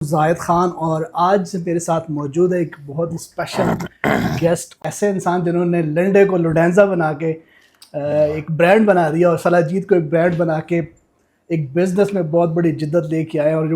زاہد خان، اور آج میرے ساتھ موجود ہے ایک بہت اسپیشل گیسٹ، ایسے انسان جنہوں نے لنڈے کو لوڈینزا بنا کے ایک برانڈ بنا دیا اور فلاح جیت کو ایک برانڈ بنا کے ایک بزنس میں بہت بڑی جدت لے کے آئے، اور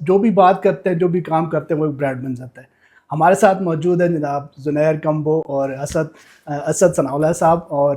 جو بھی بات کرتے ہیں، جو بھی کام کرتے ہیں، وہ ایک برانڈ بن جاتا ہے۔ ہمارے ساتھ موجود ہیں جناب زنیر کمبو اور اسد ثناء اللہ صاحب، اور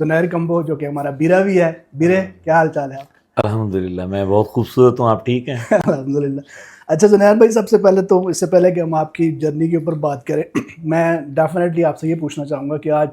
زنیر کمبو جو کہ ہمارا بیرا بھی ہے۔ بیرے، کیا حال چال ہے آپ؟ الحمدللہ میں بہت خوبصورت ہوں، آپ ٹھیک ہیں؟ الحمدللہ۔ اچھا زنیر بھائی، سب سے پہلے تو اس سے پہلے کہ ہم آپ کی جرنی کے اوپر بات کریں، میں ڈیفینیٹلی آپ سے یہ پوچھنا چاہوں گا کہ آج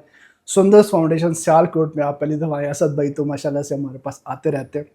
سندرس فاؤنڈیشن سیالکوٹ میں آپ پہلی دفعہ آئے۔ اسد بھائی تو ماشاءاللہ سے ہمارے پاس آتے رہتے ہیں،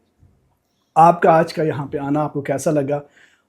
آپ کا آج کا یہاں پہ آنا آپ کو کیسا لگا؟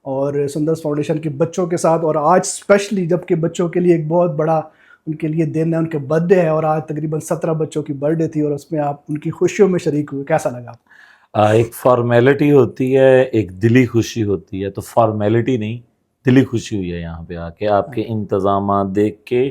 اور سندرس فاؤنڈیشن کے بچوں کے ساتھ، اور آج اسپیشلی جب کہ بچوں کے لیے ایک بہت بڑا ان کے لیے دن ہے، ان کے برتھ ڈے ہے، اور آج تقریباً 17 بچوں کی برتھ ڈے تھی، اور اس میں آپ ان کی خوشیوں میں شریک ہوئے، کیسا لگا آپ کو؟ ایک فارمیلٹی ہوتی ہے، ایک دلی خوشی ہوتی ہے، تو فارمیلٹی نہیں، دلی خوشی ہوئی ہے یہاں پہ آ کے، آپ کے انتظامات دیکھ کے،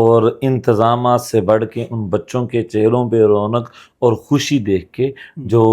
اور انتظامات سے بڑھ کے ان بچوں کے چہروں پہ رونق اور خوشی دیکھ کے، جو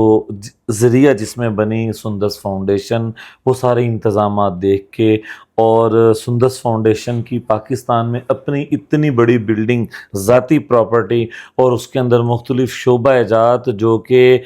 ذریعہ جس میں بنی سندس فاؤنڈیشن، وہ سارے انتظامات دیکھ کے، اور سندس فاؤنڈیشن کی پاکستان میں اپنی اتنی بڑی بلڈنگ، ذاتی پراپرٹی، اور اس کے اندر مختلف شعبہ جات جو کہ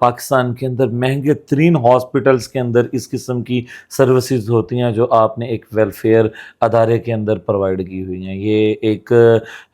پاکستان کے اندر مہنگے ترین ہاسپٹلز کے اندر اس قسم کی سروسز ہوتی ہیں جو آپ نے ایک ویلفیئر ادارے کے اندر پرووائڈ کی ہوئی ہیں، یہ ایک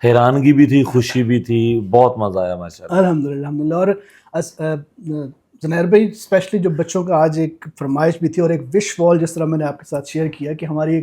حیرانگی بھی تھی، خوشی بھی تھی، بہت مزہ آیا ماشاءاللہ۔ الحمدللہ الحمدللہ۔ اور زنیر بھائی، اسپیشلی جو بچوں کا آج ایک فرمائش بھی تھی، اور ایک وش وال جس طرح میں نے آپ کے ساتھ شیئر کیا کہ ہماری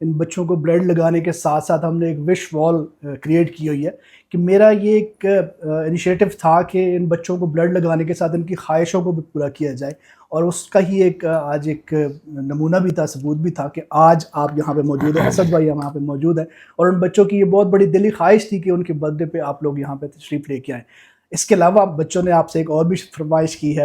ان بچوں کو بلڈ لگانے کے ساتھ ساتھ ہم نے ایک وش وال کریٹ کی ہوئی ہے، کہ میرا یہ ایک انیشیٹو تھا کہ ان بچوں کو بلڈ لگانے کے ساتھ ان کی خواہشوں کو بھی پورا کیا جائے، اور اس کا ہی ایک آج ایک نمونہ بھی تھا، ثبوت بھی تھا کہ آج آپ یہاں پہ موجود ہیں، اسد بھائی یہاں پہ موجود ہیں، اور ان بچوں کی یہ بہت بڑی دلی خواہش تھی کہ ان کے برتھ ڈے پہ آپ لوگ یہاں پہ تشریف لے کے آئیں۔ اس کے علاوہ بچوں نے آپ سے ایک اور بھی فرمائش کی ہے،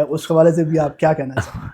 اس حوالے سے بھی آپ کیا کہنا چاہیں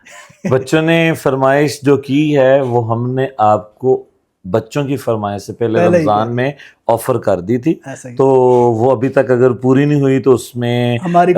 گے؟ بچوں نے فرمائش جو کی ہے وہ ہم نے آپ کو بچوں کی فرمائش سے پہلے پہلے ہی رمضان میں آفر کر دی تھی، ایسا ہی تو وہ ابھی تک اگر پوری نہیں ہوئی تو اس میں ہماری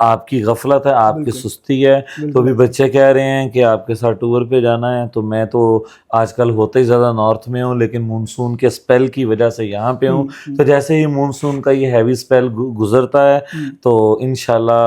آپ کی غفلت ہے، آپ کی بالکل سستی ہے۔ تو ابھی بچے کہہ رہے ہیں کہ آپ کے ساتھ ٹور پہ جانا ہے، تو میں تو آج کل ہوتے ہی زیادہ نارتھ میں ہوں، لیکن مونسون کے سپیل کی وجہ سے یہاں پہ ہوں، تو جیسے ہی مونسون کا یہ ہیوی سپیل گزرتا ہے تو انشاءاللہ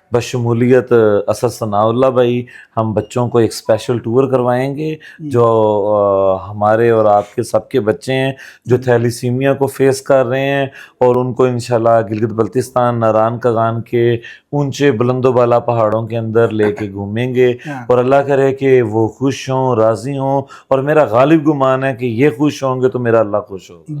بشمولیت اسد ثناء اللہ بھائی ہم بچوں کو ایک اسپیشل ٹور کروائیں گے، جو ہمارے اور آپ کے سب کے بچے ہیں جو تھیلیسیمیا کو فیس کر رہے ہیں، اور ان کو انشاءاللہ گلگت بلتستان، ناران کاغان کے اونچے بلند و بالا پہاڑوں کے اندر لے کے گھومیں گے، اور اللہ کرے کہ وہ خوش ہوں، راضی ہوں، اور میرا غالب گمان ہے کہ یہ خوش ہوں گے تو میرا اللہ خوش ہوگا۔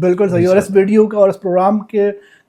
بالکل صحیح۔ اور اس ویڈیو کا اور اس پروگرام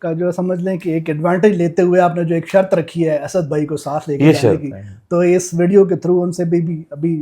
کا جو سمجھ لیں کہ ایک ایڈوانٹیج لیتے ہوئے آپ نے جو ایک شرط رکھی ہے اسد بھائی کو ساتھ لے کے جانے کی، تو اس ویڈیو کے تھرو ان سے بھی ابھی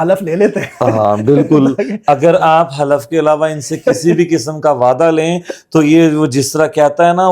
حلف لے لیتے ہیں۔ ہاں بالکل، اگر آپ حلف کے علاوہ ان سے کسی بھی قسم کا وعدہ لیں تو یہ وہ جس طرح کہتا ہے نا،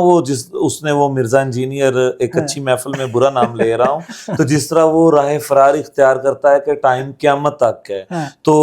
اس نے وہ مرزا انجینئر، ایک اچھی محفل میں برا نام لے رہا ہوں، تو جس طرح وہ راہ فرار اختیار کرتا ہے کہ ٹائم قیامت تک ہے، تو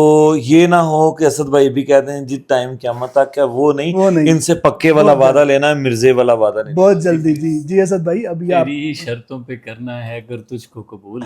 یہ نہ ہو کہ اسد بھائی بھی کہتے ہیں جی ٹائم قیامت تک ہے، وہ نہیں، ان سے پکے والا وعدہ لینا ہے، مرزے والا وعدہ نہیں، بہت جلدی۔ جی اسد بھائی، ابھی آپ تیری شرطوں پہ کرنا ہے اگر تجھ کو قبول،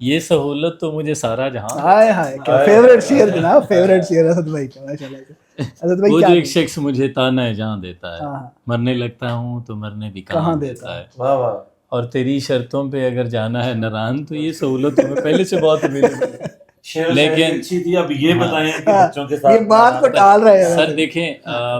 یہ سہولت تو مجھے سارا جہاں۔ ہائے ہائے، کیا فیوریٹ شیئر جناب، فیوریٹ شیئر اسد بھائی کا، ماشاءاللہ سے۔ اسد بھائی وہ کیا جو ایک شخص مجھے تانا جہاں دیتا ہے، ہاں مرنے لگتا ہوں تو مرنے بھی کہاں کہاں دیتا دیتا ہے، واہ واہ۔ اور تیری شرطوں پہ اگر جانا ہے نران تو یہ سہولت تمہیں پہلے سے بہت ملی، لیکن اچھی تھی، اب یہ بتائیں کہ بچوں کے ساتھ یہ بات کو ٹال رہے ہیں۔ سر دیکھیں،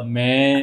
میں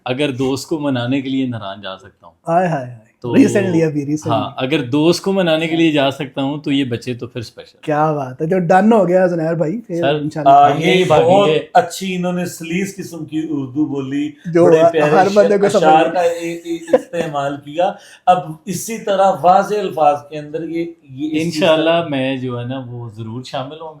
اگر دوست کو منانے کے لیے نران جا سکتا ہوں، ہائے ہائے ہائے، تو ریسنٹلی ابھی ہاں اگر دوست کو منانے کے لیے جا سکتا ہوں تو یہ بچے تو پھر اسپیشل۔ کیا بات ہے، جو ڈن ہو گیا زنیر بھائی، پھر انشاءاللہ یہ بہت اچھی انہوں نے سلیس قسم کی اردو بولی، جو بڑے پیارے ہر بندے کو اشعار کا استعمال کیا، اب اسی طرح واضح الفاظ کے اندر یہ انشاءاللہ میں جو ہے نا وہ ضرور شامل ہوں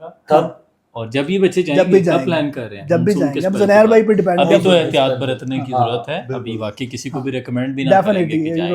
گا، کب اور جب یہ بچے جائیں گے کب پلان کر رہے ہیں، جب بھی جائیں گے، اب زنیر بھائی پہ ڈیپینڈ ابھی تو احتیاط برتنے کی ضرورت ہے، ابھی واقعی کسی کو بھی ریکمینڈ بھی نہ کریں گے کہ جائیں،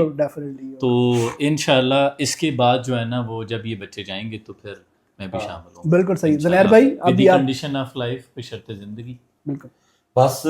تو انشاءاللہ اس کے بعد جو ہے نا وہ جب یہ بچے جائیں گے تو پھر میں بھی شامل ہوں۔ بالکل صحیح زنیر بھائی، ابھی کنڈیشن آف لائف بشرط زندگی۔ بالکل بس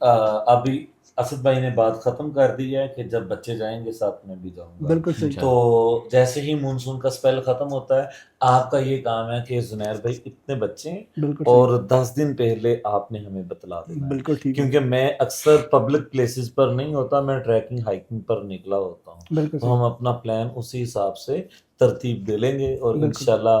ابھی اسد بھائی نے بات ختم کر دی ہے کہ جب بچے جائیں گے ساتھ میں بھی جاؤں گا، بالکل صحیح۔ تو جیسے ہی مونسون کا سپیل ختم ہوتا ہے آپ کا یہ کام ہے کہ زنیر بھائی اتنے بچے ہیں بالکل اور 10 دن پہلے آپ نے ہمیں بتلا دینا ہے. بالکل ٹھیک ہے. کیونکہ میں اکثر پبلک پلیسز پر نہیں ہوتا, میں ٹریکنگ ہائکنگ پر نکلا ہوتا ہوں, بالکل تو ہم اپنا پلان اسی حساب سے ترتیب دے لیں گے اور انشاءاللہ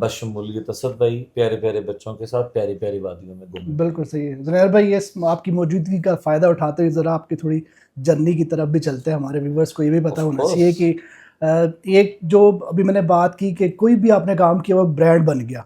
بشمولیت اسد بھائی پیارے پیارے بچوں کے ساتھ پیاری پیاری وادیوں میں گھومیں. بالکل صحیح ہے. زنیر بھائی یہ آپ کی موجودگی کا فائدہ اٹھاتے ہوئے ذرا آپ کی تھوڑی جرنی کی طرف بھی چلتے ہیں. ہمارے ویورز کو یہ بھی پتہ ہونا چاہیے کہ ایک جو ابھی میں نے بات کی کہ کوئی بھی آپ نے کام کیا وہ برانڈ بن گیا.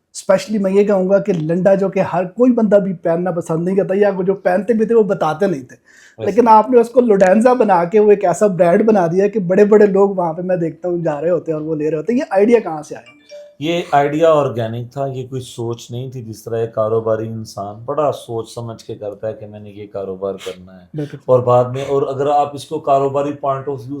اسپیشلی میں یہ کہوں گا کہ لنڈا جو کہ ہر کوئی بندہ بھی پہننا پسند نہیں کرتا, یا جو پہنتے بھی تھے وہ بتاتے نہیں تھے, لیکن آپ نے اس کو لوڈینزا بنا کے وہ ایک ایسا برانڈ بنا دیا کہ بڑے بڑے لوگ وہاں پہ میں دیکھتا ہوں جا رہے ہوتے ہیں اور وہ لے رہے ہوتے ہیں. یہ آئیڈیا کہاں سے آیا؟ یہ آئیڈیا آرگینک تھا, یہ کوئی سوچ نہیں تھی. جس طرح ایک کاروباری انسان بڑا سوچ سمجھ کے کرتا ہے کہ میں نے یہ کاروبار کرنا ہے, اور بعد میں, اور اگر آپ اس کو کاروباری پوائنٹ آف ویو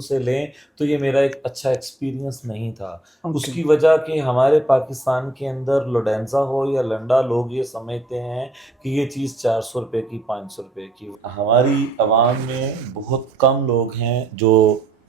سے لیں تو یہ میرا ایک اچھا ایکسپیرینس نہیں تھا. اس کی وجہ کہ ہمارے پاکستان کے اندر لوڈینزا ہو یا لنڈا, لوگ یہ سمجھتے ہیں کہ یہ چیز 400 روپے کی 500 روپے کی. ہماری عوام میں بہت کم لوگ ہیں جو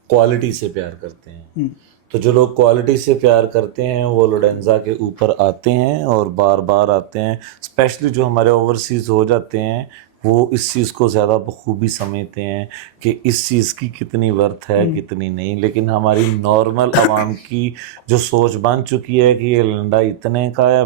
کوالٹی سے پیار کرتے ہیں, تو جو لوگ کوالٹی سے پیار کرتے ہیں وہ لوڈینزا کے اوپر آتے ہیں اور بار بار آتے ہیں. اسپیشلی جو ہمارے اوورسیز ہو جاتے ہیں وہ اس چیز کو زیادہ بخوبی سمجھتے ہیں کہ اس چیز کی کتنی ورتھ ہے کتنی نہیں. لیکن ہماری نارمل عوام کی جو سوچ بن چکی ہے کہ یہ لنڈا اتنے کا ہے,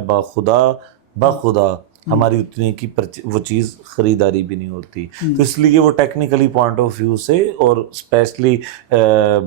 بخدا ہماری اتنے کی وہ چیز خریداری بھی نہیں ہوتی. تو اس لیے وہ ٹیکنیکلی پوائنٹ آف ویو سے اور اسپیشلی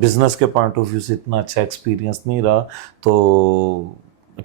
بزنس کے پوائنٹ آف ویو سے اتنا اچھا ایکسپیرینس نہیں رہا. تو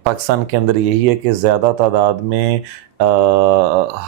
پاکستان کے اندر یہی ہے کہ زیادہ تعداد میں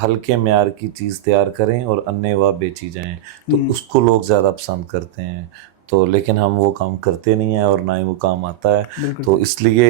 ہلکے معیار کی چیز تیار کریں اور انے وا بیچی جائیں, تو اس کو لوگ زیادہ پسند کرتے ہیں. تو لیکن ہم وہ کام کرتے نہیں ہیں اور نہ ہی وہ کام آتا ہے. تو اس لیے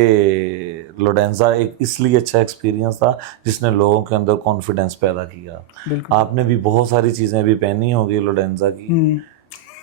لوڈینزا ایک اس لیے اچھا ایکسپیرینس تھا جس نے لوگوں کے اندر کانفیڈنس پیدا کیا. آپ نے بھی بہت ساری چیزیں بھی پہنی ہوگی لوڈینزا کی,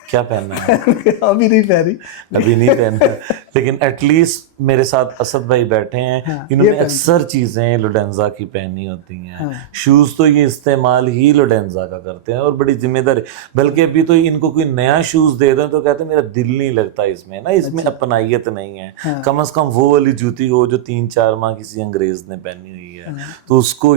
کیا پہننا ہے؟ ابھی نہیں پہنی, ابھی نہیں پہننا, لیکن ایٹ لیسٹ میرے ساتھ اسد بھائی بیٹھے ہیں, انہوں نے اکثر چیزیں لوڈینزا کی پہنی ہوتی ہیں. شوز تو یہ استعمال ہی لوڈینزا کا کرتے ہیں اور بڑی ذمہ دار, بلکہ ابھی تو ان کو کوئی نیا شوز دے دیں تو کہتے ہیں میرا دل نہیں لگتا اس میں نا, اس میں اپنائیت نہیں ہے. کم از کم وہ والی جوتی ہو جو 3-4 ماہ کسی انگریز نے پہنی ہوئی ہے, تو اس کو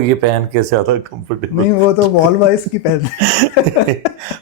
یہ پہن کے زیادہ کمفرٹیبل. نہیں وہ تو وال وائز کی پہنتے ہیں,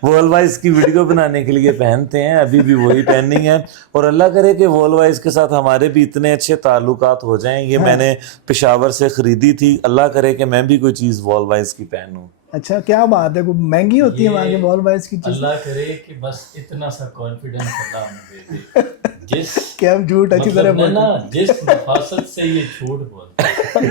وال وائز کی ویڈیو بنانے کے لیے پہنتے ہیں, ابھی بھی وہی پہننی ہے. اور اللہ کرے کہ وال وائز کے ساتھ ہمارے بھی اتنے اچھے تعلقات ہو جائیں. یہ میں نے پشاور سے خریدی تھی, اللہ کرے کہ میں بھی کوئی چیز وال وائز کی پہنوں. اچھا کیا بات ہے, مہنگی ہوتی ہے وہاں کے وال وائز کی چیز. اللہ کرے کہ بس اتنا سا کانفیڈنس اللہ ہمیں دے دے, جس کہ ہم جھوٹ اچھی طرح بولتے ہیں, جس نفاست سے یہ جھوٹ بولتے ہیں,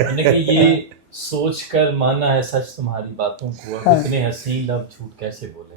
یعنی کہ یہ سوچ کر مانا ہے سچ تمہاری باتوں کو, اب اتنے حسین لفظ جھوٹ کیسے بولیں گے.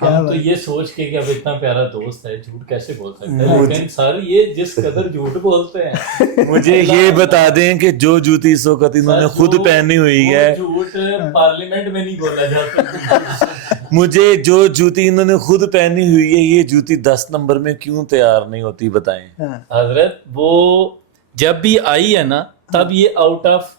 ہم تو یہ سوچ کے کہ اب اتنا پیارا دوست ہے جھوٹ کیسے بول سکتے ہیں, لیکن سارے یہ جس قدر جھوٹ بولتے ہیں. مجھے یہ بتا دیں کہ جو جوتی اس وقت انہوں نے خود پہنی ہوئی ہے, جھوٹ پارلیمنٹ میں نہیں بولا جاتا. مجھے جو جوتی انہوں نے خود پہنی ہوئی ہے یہ جوتی 10 نمبر میں کیوں تیار نہیں ہوتی بتائیں. حضرت وہ جب بھی آئی ہے نا تب یہ آؤٹ آف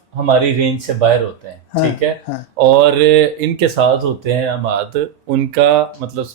ہماری رینج سے باہر ہوتے ہیں, ٹھیک ہے, اور ان کے ساتھ ہوتے ہیں اماد, ان کا مطلب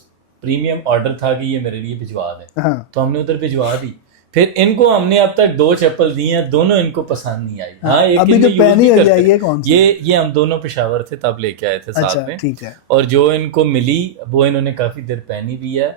پریمیم آرڈر تھا کہ یہ میرے لیے بھجوا دیں, تو ہم نے ادھر بھجوا دی. پھر ان کو ہم نے اب تک 2 چپل دی ہیں, دونوں ان کو پسند نہیں آئی. ہاں ابھی جو پہنی ہے یہ ہم دونوں پشاور تھے تب لے کے آئے تھے ساتھ میں, اور جو ان کو ملی وہ انہوں نے کافی دیر پہنی بھی ہے.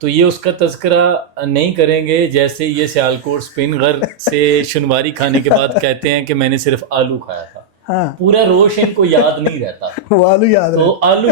تو یہ اس کا تذکرہ نہیں کریں گے جیسے یہ سیالکوٹ اسپن غر سے شنواری کھانے کے بعد کہتے ہیں کہ میں نے صرف آلو کھایا تھا. پورا روش ان کو یاد نہیں رہتا, تو آلو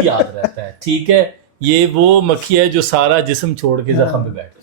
یاد رہتا ہے, ٹھیک ہے. یہ وہ مکھی ہے جو سارا جسم چھوڑ کے زخم پہ بیٹھے.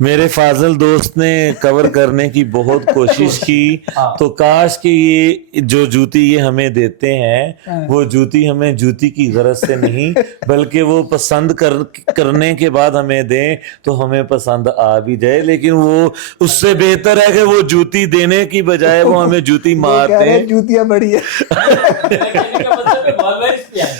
میرے فاضل دوست نے کور کرنے کی بہت کوشش کی, تو کاش کہ یہ جو جوتی یہ ہمیں دیتے ہیں وہ جوتی ہمیں جوتی کی غرض سے نہیں بلکہ وہ پسند کرنے کے بعد ہمیں دیں تو ہمیں پسند آ بھی جائے. لیکن وہ اس سے بہتر ہے کہ وہ جوتی دینے کی بجائے وہ ہمیں جوتی مار دیں. جوتیاں بڑی ہے.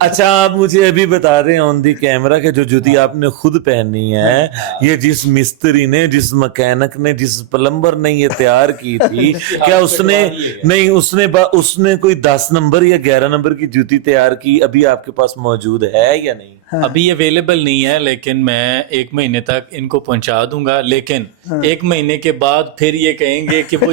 اچھا آپ مجھے ابھی بتا دیں آن دی کیمرہ کہ جو جوتی آپ نے خود پہنی ہے, یہ جس مستری نے, جس مکینک نے, جس پلمبر نے یہ تیار کی تھی, کیا اس نے نہیں اس نے کوئی 10 نمبر یا 11 نمبر کی جوتی تیار کی ابھی آپ کے پاس موجود ہے یا نہیں؟ ابھی اویلیبل نہیں ہے لیکن میں 1 مہینے تک ان کو پہنچا دوں گا, لیکن 1 مہینے کے بعد پھر یہ کہیں گے کہ وہ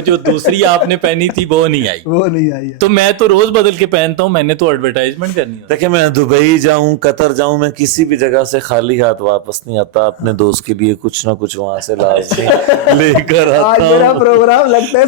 جو دوسری آپ نے پہنی تھی وہ نہیں آئی, تو میں تو روز بدل کے پہنتا ہوں, میں نے تو ایڈورٹائزمنٹ کرنی ہے. دیکھیں میں دبئی جاؤں, قطر جاؤں, میں کسی بھی جگہ سے خالی ہاتھ واپس نہیں آتا, اپنے دوست کے لیے کچھ نہ کچھ وہاں سے لازمی لے کر آتا ہوں. پروگرام لگتا ہے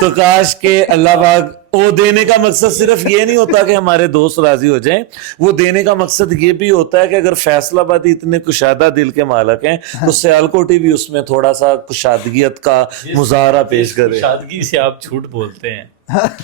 تو کاش کہ اللہ پاک, وہ دینے کا مقصد صرف یہ نہیں ہوتا کہ ہمارے دوست راضی ہو جائیں, وہ دینے کا مقصد یہ بھی ہوتا ہے کہ اگر فیصل آبادی اتنے کشادہ دل کے مالک ہیں تو سیالکوٹی بھی اس میں تھوڑا سا کشادگیت کا مظاہرہ پیش کرے. کشادگی سے آپ جھوٹ بولتے ہیں,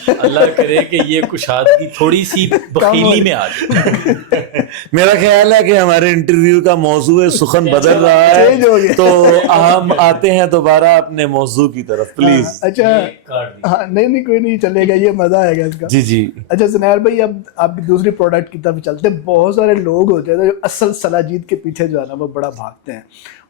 اللہ کرے کہ یہ کشادگی تھوڑی سی بخیلی میں آ جائے. میرا خیال ہے کہ ہمارے انٹرویو کا موضوع سخن بدل رہا ہے, تو ہم آتے ہیں دوبارہ اپنے موضوع کی طرف پلیز. اچھا نہیں کوئی نہیں, چلے گا, یہ مزہ آئے گا اس کا. جی. اچھا زنیر بھائی, اب آپ دوسری پروڈکٹ کی طرف چلتے ہیں. بہت سارے لوگ ہوتے ہیں جو اصل سلاجید کے پیچھے جو ہے نا وہ بڑا بھاگتے ہیں,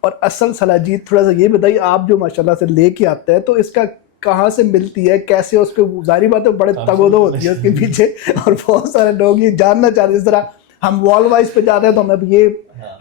اور اصل سلاجید تھوڑا سا یہ بتائیے, آپ جو ماشاءاللہ سے لے کے آتے ہیں تو اس کا کہاں سے ملتی ہے, کیسے, اس پہ ظاہری بات ہے بڑے تگ و دو ہوتی ہے اس کے پیچھے, اور بہت سارے لوگ یہ جاننا چاہتے ہیں. جس طرح ہم وال وائز پہ جاتے ہیں تو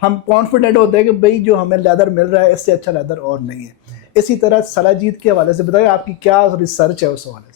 ہم کانفیڈنٹ ہوتے ہیں کہ بھئی جو ہمیں لیدر مل رہا ہے اس سے اچھا لیدر اور نہیں ہے. اسی طرح سلاجید کے حوالے سے بتائیں آپ کی کیا ریسرچ ہے اس حوالے سے.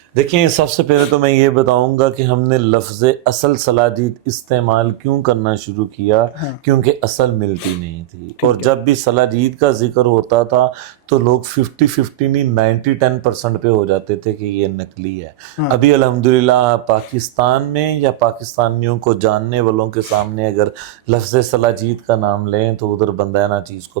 دیکھیں سب سے پہلے تو میں یہ بتاؤں گا کہ ہم نے لفظ اصل سلاجید استعمال کیوں کرنا شروع کیا, کیونکہ اصل ملتی نہیں تھی, اور جب بھی سلاجید کا ذکر ہوتا تھا تو لوگ 50-50 نہیں 90-10% پہ ہو جاتے تھے کہ یہ نکلی ہے. ابھی الحمدللہ پاکستان میں یا پاکستانیوں کو جاننے والوں کے سامنے اگر لفظ سلاجید کا نام لیں تو ادھر بندانہ چیز کو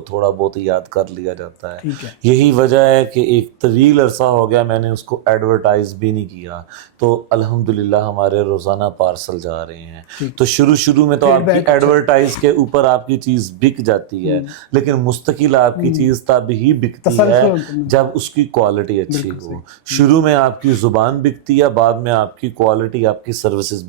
تھوڑا بہت یاد کر لیا جاتا ہے. یہی وجہ ہے کہ ایک طویل عرصہ ہو گیا میں نے اس کو ایڈورٹائز بھی نہیں کیا, تو الحمدللہ ہمارے روزانہ پارسل جا رہے ہیں. تو شروع میں تو آپ کی ایڈورٹائز کے اوپر آپ کی چیز بک جاتی ہے, لیکن مستقل آپ کی چیز تب ہی بکتی ہے جب اس کی کوالٹی اچھی ہو. شروع میں آپ کی زبان بکتی ہے, بعد میں آپ کی کوالٹی, آپ کی سروسز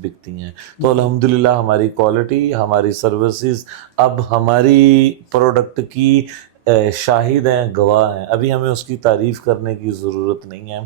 بکتی ہیں. تو الحمدللہ ہماری کوالٹی, ہماری سروسز اب ہماری پروڈکٹ کی شاہد ہیں, گواہ ہیں. ابھی ہمیں اس کی تعریف کرنے کی ضرورت نہیں ہے.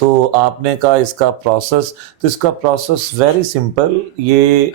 تو آپ نے کہا اس کا پروسیس, تو اس کا پروسیس ویری سمپل, یہ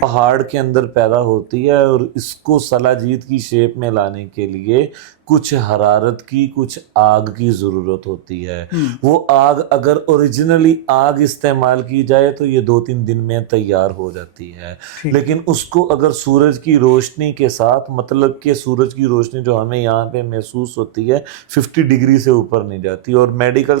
پہاڑ کے اندر پیدا ہوتی ہے, اور اس کو سلاجید کی شیپ میں لانے کے لیے کچھ حرارت کی, کچھ آگ کی ضرورت ہوتی ہے. وہ آگ اگر اوریجنلی آگ استعمال کی جائے تو یہ 2-3 دن میں تیار ہو جاتی ہے, لیکن اس کو اگر سورج کی روشنی کے ساتھ, مطلب کہ سورج کی روشنی جو ہمیں یہاں پہ محسوس ہوتی ہے 50 ڈگری سے اوپر نہیں جاتی, اور میڈیکل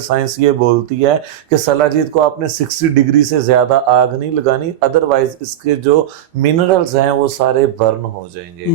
سائنس یہ بولتی ہے کہ سلاجید کو آپ نے 60 ڈگری سے زیادہ آگ نہیں لگانی, ادروائز اس کے جو منرلز ہیں وہ سارے برن ہو جائیں گے.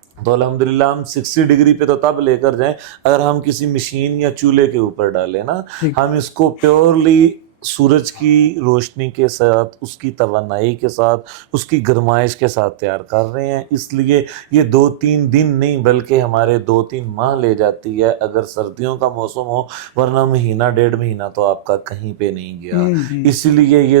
تو الحمدللہ ہم 60 ڈگری پہ تو تب لے کر جائیں اگر ہم کسی مشین یا چولہے کے اوپر ڈالیں نا. ہم اس کو پیورلی سورج کی روشنی کے ساتھ, اس کی توانائی کے ساتھ, اس کی گرمائش کے ساتھ تیار کر رہے ہیں. اس لیے یہ 2-3 دن نہیں بلکہ ہمارے 2-3 ماہ لے جاتی ہے اگر سردیوں کا موسم ہو, ورنہ 1-1.5 مہینہ تو آپ کا کہیں پہ نہیں گیا. اسی لیے یہ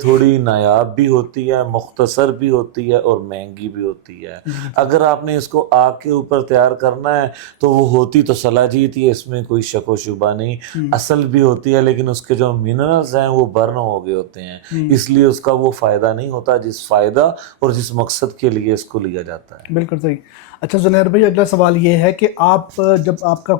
تھوڑی نایاب بھی ہوتی ہے, مختصر بھی ہوتی ہے, اور مہنگی بھی ہوتی ہے. اگر آپ نے اس کو آگ کے اوپر تیار کرنا ہے تو وہ ہوتی تو سلاجید ہی, اس میں کوئی شک و شبہ نہیں, اصل بھی ہوتی ہے, لیکن اس کے جو منرلز ہیں وہ برن ہو گئے ہوتے ہیں, اس لیے اس کا وہ فائدہ نہیں ہوتا جس فائدہ اور جس مقصد کے لیے اس کو لیا جاتا ہے. بالکل صحیح. اچھا زنیر بھائی, اگلا سوال یہ ہے کہ آپ جب آپ کا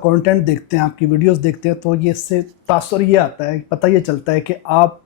کانٹینٹ دیکھتے ہیں, آپ کی ویڈیوز دیکھتے ہیں, تو یہ اس سے تاثر یہ آتا ہے, پتہ یہ چلتا ہے کہ آپ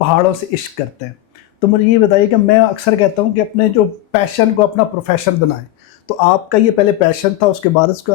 پہاڑوں سے عشق کرتے ہیں. تو مجھے یہ بتائیے کہ میں اکثر کہتا ہوں کہ اپنے جو پیشن کو اپنا پروفیشن بنائیں, تو آپ کا یہ پہلے پیشن تھا, اس کے بعد اس کو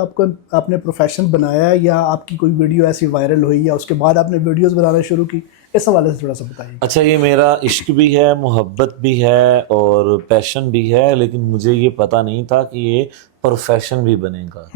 آپ نے پروفیشن بنایا, یا آپ کی کوئی ویڈیو ایسی وائرل ہوئی, یا اس کے بعد آپ نے ویڈیوز بنانا شروع کی, اس حوالے سے تھوڑا سا بتائیے. اچھا, یہ میرا عشق بھی ہے, محبت بھی ہے, اور پیشن بھی ہے, لیکن مجھے یہ پتہ نہیں تھا کہ یہ پروفیشن بھی بنے گا.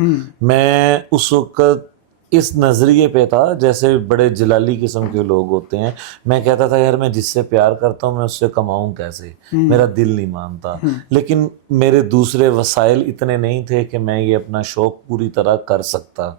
میں اس وقت اس نظریے پہ تھا جیسے بڑے جلالی قسم کے لوگ ہوتے ہیں. میں کہتا تھا یار میں جس سے پیار کرتا ہوں میں اس سے کماؤں کیسے, میرا دل نہیں مانتا. لیکن میرے دوسرے وسائل اتنے نہیں تھے کہ میں یہ اپنا شوق پوری طرح کر سکتا.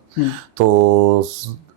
تو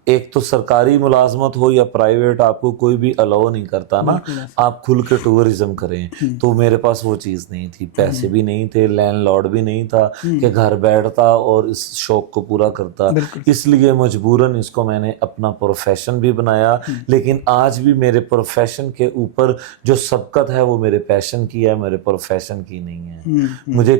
ایک تو سرکاری ملازمت ہو یا پرائیویٹ, آپ کو کوئی بھی الاؤ نہیں کرتا نا آپ کھل کے ٹورزم کریں. تو میرے پاس وہ چیز نہیں تھی, پیسے بھی نہیں تھے, لینڈ لارڈ بھی نہیں تھا کہ گھر بیٹھتا اور اس شوق کو پورا کرتا. اس لیے مجبوراً اس کو میں نے اپنا پروفیشن بھی بنایا. لیکن آج بھی میرے پروفیشن کے اوپر جو سبقت ہے وہ میرے پیشن کی ہے, میرے پروفیشن کی نہیں ہے. مجھے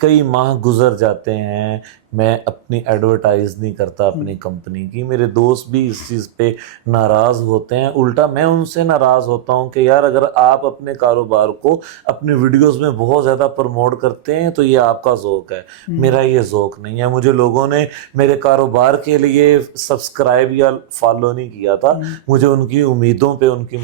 کئی ماہ گزر جاتے ہیں, میں اپنی ایڈورٹائز نہیں کرتا اپنی کمپنی کی. میرے دوست بھی اس چیز پہ ناراض ہوتے ہیں, الٹا میں ان سے ناراض ہوتا ہوں کہ یار اگر آپ اپنے کاروبار کو اپنے ویڈیوز میں بہت زیادہ پروموٹ کرتے ہیں تو یہ آپ کا ذوق ہے, میرا یہ ذوق نہیں ہے. مجھے لوگوں نے میرے کاروبار کے لیے سبسکرائب یا فالو نہیں کیا تھا, مجھے ان کی امیدوں پہ, ان کی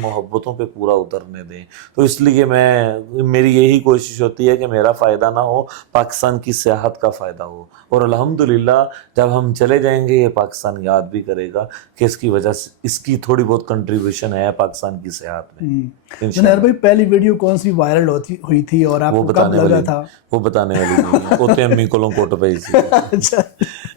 محبتوں پہ پورا اترنے دیں. تو اس لیے میری یہی کوشش ہوتی ہے کہ میرا فائدہ نہ ہو, پاکستان کی سیاحت کا فائدہ ہو. اور الحمدللہ جب ہم چلے جائیں گے یہ پاکستان یاد بھی کرے گا کہ اس کی وجہ سے اس کی تھوڑی بہت کنٹریبیوشن ہے پاکستان کی سیاحت میں. زنیر بھائی پہلی ویڈیو کون سی وائرل ہوئی تھی اور آپ کو کب لگا تھا؟ وہ بتانے والی نہیں ہے, وہ تو امی کولوں کوٹ پہ سی.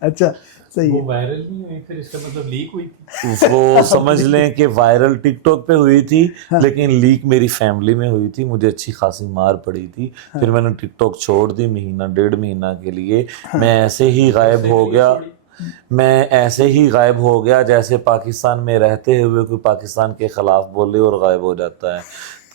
اچھا صحیح. وہ وائرل نہیں ہوئی, پھر اس کا مطلب لیک ہوئی تھی. وہ سمجھ لیں کہ وائرل ٹک ٹاک پہ ہوئی تھی, لیکن لیک میری فیملی میں ہوئی تھی. مجھے اچھی خاصی مار پڑی تھی, پھر میں نے ٹک ٹاک چھوڑ دی مہینہ 1.5 مہینہ کے لیے. میں ایسے ہی غائب ہو گیا جیسے پاکستان میں رہتے ہوئے کوئی پاکستان کے خلاف بولے اور غائب ہو جاتا ہے.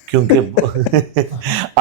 کیونکہ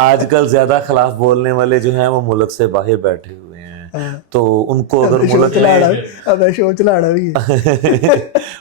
آج کل زیادہ خلاف بولنے والے جو ہیں وہ ملک سے باہر بیٹھے ہوئے ہیں, تو ان کو اگر ملک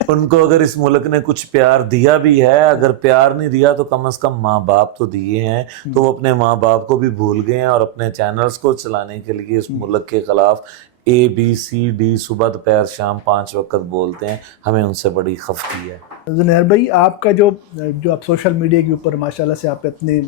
ان کو اگر اس ملک نے کچھ پیار دیا بھی ہے, اگر پیار نہیں دیا تو کم از کم ماں باپ تو دیے ہیں, تو وہ اپنے ماں باپ کو بھی بھول گئے ہیں اور اپنے چینلز کو چلانے کے لیے اس ملک کے خلاف ABCD صبح دوپہر شام 5 وقت بولتے ہیں. ہمیں ان سے بڑی خفگی ہے. زنیر بھائی آپ کا جو آپ سوشل میڈیا کے اوپر ماشاءاللہ سے آپ اتنی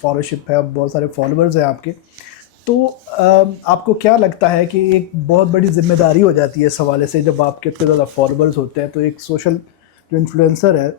فالوشپ ہے, بہت سارے فالوورز ہیں آپ کے, تو آپ کو کیا لگتا ہے کہ ایک بہت بڑی ذمہ داری ہو جاتی ہے اس حوالے سے جب آپ کے اتنے زیادہ فالوورز ہوتے ہیں, تو ایک سوشل جو انفلوئنسر ہے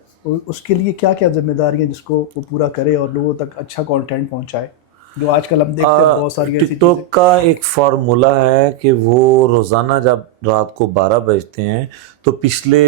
اس کے لیے کیا کیا ذمہ داری ہیں جس کو وہ پورا کرے اور لوگوں تک اچھا کانٹینٹ پہنچائے, جو آج کل ہم دیکھتے ہیں بہت ساری ٹک ٹاک کا ایک فارمولا ہے کہ وہ روزانہ جب رات کو 12 بجتے ہیں تو پچھلے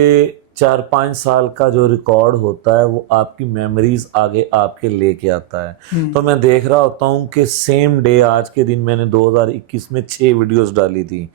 4-5 سال کا جو ریکارڈ ہوتا ہے وہ آپ کی میموریز آگے آپ کے لے کے آتا ہے. تو میں دیکھ رہا ہوتا ہوں کہ سیم ڈے آج کے دن میں نے 2021 میں 6 ویڈیوز ڈالی تھی,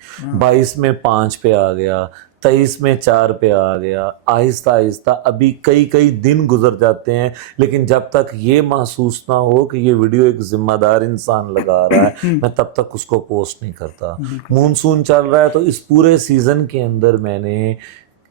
22 میں 5 پہ آ گیا, 23 میں 4 پہ آ گیا. آہستہ آہستہ ابھی کئی دن گزر جاتے ہیں, لیکن جب تک یہ محسوس نہ ہو کہ یہ ویڈیو ایک ذمہ دار انسان لگا رہا ہے, میں تب تک اس کو پوسٹ نہیں کرتا. مونسون چل رہا ہے تو اس پورے سیزن کے اندر میں نے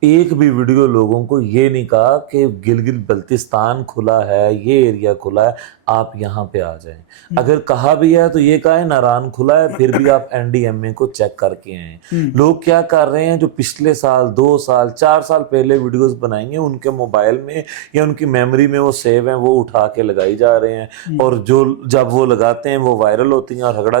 ایک بھی ویڈیو لوگوں کو یہ نہیں کہا کہ گلگت بلتستان کھلا ہے, یہ ایریا کھلا ہے, آپ یہاں پہ آ جائیں. اگر کہا بھی ہے تو یہ کہا ہے ناران کھلا ہے, پھر بھی آپ NDMA کو چیک کر کے آئیں. لوگ کیا کر رہے ہیں, جو پچھلے سال 2 سال 4 سال پہلے ویڈیوز بنائیں گے ان کے موبائل میں یا ان کی میموری میں وہ سیو ہیں, وہ اٹھا کے لگائی جا رہے ہیں, اور جو جب وہ لگاتے ہیں وہ وائرل ہوتی ہیں, اور جھگڑا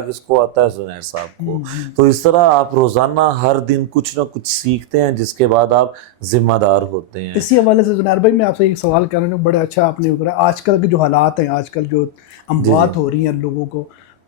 کس کو آتا ہے, زنیر صاحب کو. تو اس طرح آپ روزانہ ہر دن کچھ نہ کچھ سیکھتے ہیں جس کے بعد آپ ذمہ دار ہوتے ہیں. اسی حوالے سے زنیر بھائی میں آپ سے ایک سوال کرنا ہوں, بڑا اچھا آپ نے اترا. آج کل کے جو حالات ہیں, آج کل جو اموات ہو رہی ہیں لوگوں کو,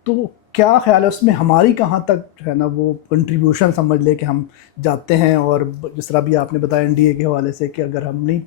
تو کیا خیال ہے اس میں ہماری کہاں تک ہے نا وہ کنٹریبیوشن سمجھ لے کہ ہم جاتے ہیں, اور جس طرح بھی آپ نے بتایا NDA کے حوالے سے کہ اگر ہم نہیں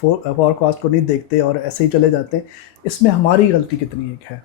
فور کاسٹ کو نہیں دیکھتے اور ایسے ہی چلے جاتے ہیں, اس میں ہماری غلطی کتنی ایک ہے؟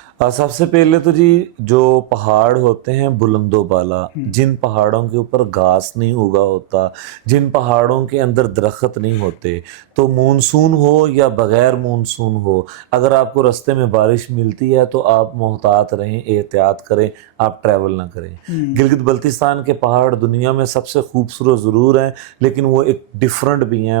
سب سے پہلے تو جی جو پہاڑ ہوتے ہیں بلند و بالا, جن پہاڑوں کے اوپر گھاس نہیں اگا ہوتا, جن پہاڑوں کے اندر درخت نہیں ہوتے, تو مونسون ہو یا بغیر مونسون ہو, اگر آپ کو رستے میں بارش ملتی ہے تو آپ محتاط رہیں, احتیاط کریں, آپ ٹریول نہ کریں. گلگت بلتستان کے پہاڑ دنیا میں سب سے خوبصورت ضرور ہیں, لیکن وہ ایک ڈفرنٹ بھی ہیں.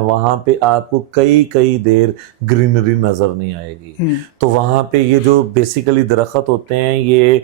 وہاں پہ آپ کو کئی دیر گرینری نظر نہیں آئے گی. تو وہاں پہ یہ جو بیسیکلی درخت ہوتے ہیں یہ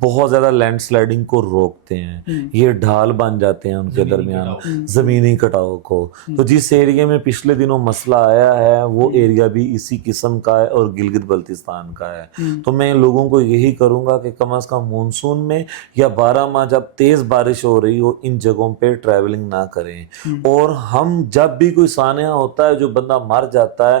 بہت زیادہ لینڈ سلائڈنگ کو روکتے ہیں, یہ ڈھال بن جاتے ہیں ان کے درمیان زمینی کٹاؤ کو. تو جس ایریا میں پچھلے دنوں مسئلہ آیا ہے وہ ایریا بھی اسی قسم کا ہے اور گلگت بلتستان کا ہے. تو میں لوگوں کو یہی کروں گا کہ کم از کم مونسون میں یا 12 ماہ جب تیز بارش ہو رہی ہو ان جگہوں پہ ٹریولنگ نہ کریں. اور ہم جب بھی کوئی سانحہ ہوتا ہے جو بندہ مر جاتا ہے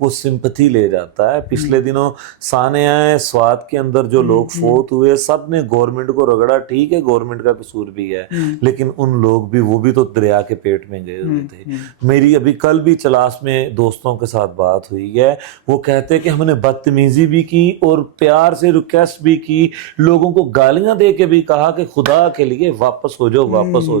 وہ سمپتھی لے جاتا ہے. پچھلے دنوں سانحہ سوات کے اندر جو لوگ فوت ہوئے, سب نے گورنمنٹ کو رگڑا, ٹھیک ہے گورنمنٹ کا قصور بھی ہے, لیکن ان لوگ بھی, وہ بھی تو دریا کے پیٹ میں گئے ہوئے تھے. میری ابھی کل بھی کلاس میں دوستوں کے ساتھ بات ہوئی ہے, وہ کہتے کہ ہم نے بدتمیزی بھی کی اور پیار سے ریکویسٹ بھی کی, لوگوں کو گالیاں دے کے بھی کہا کہ خدا کے لیے واپس ہو جاؤ, واپس ہو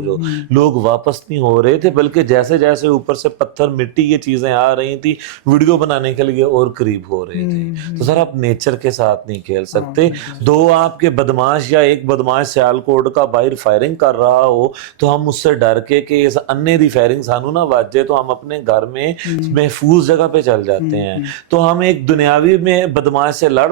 جاؤ. لوگ واپس نہیں ہو رہے تھے, بلکہ جیسے جیسے اوپر سے پتھر مٹی یہ چیزیں آ رہی تھی, ویڈیو بنانے کے لیے اور قریب ہو رہے تھے. تو سر آپ نیچر کے ساتھ نہیں کھیل سکتے. دو آپ کے بدماش یا ایک بدماش سیالکوٹ کا باہر فائرنگ کر رہا ہو تو ہم اس سے ڈر کے اس انے دی فائرنگ سانو نہ واجے, تو ہم اپنے گھر میں محفوظ جگہ پہ چل جاتے ہیں. تو ہم ایک دنیاوی میں بدماش سے لڑ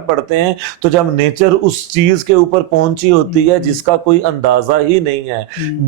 پڑتے ہیں, تو جب نیچر اس چیز کے اوپر پہنچی ہوتی ہے جس کا کوئی اندازہ ہی نہیں ہے,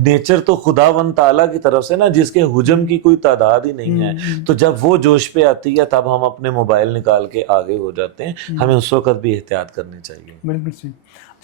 نیچر تو خداوند تعالیٰ کی طرف سے نا, جس کے حجم کی کوئی تعداد ہی نہیں ہے, تو جب وہ جوش پہ آتی ہے تب ہم اپنے موبائل نکال کے آگے ہو جاتے ہیں. ہمیں اس وقت بھی احتیاط کرنی چاہیے. بالکل صحیح.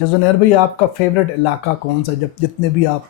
زنیر بھائی آپ کا فیوریٹ علاقہ کون سا, جب جتنے بھی آپ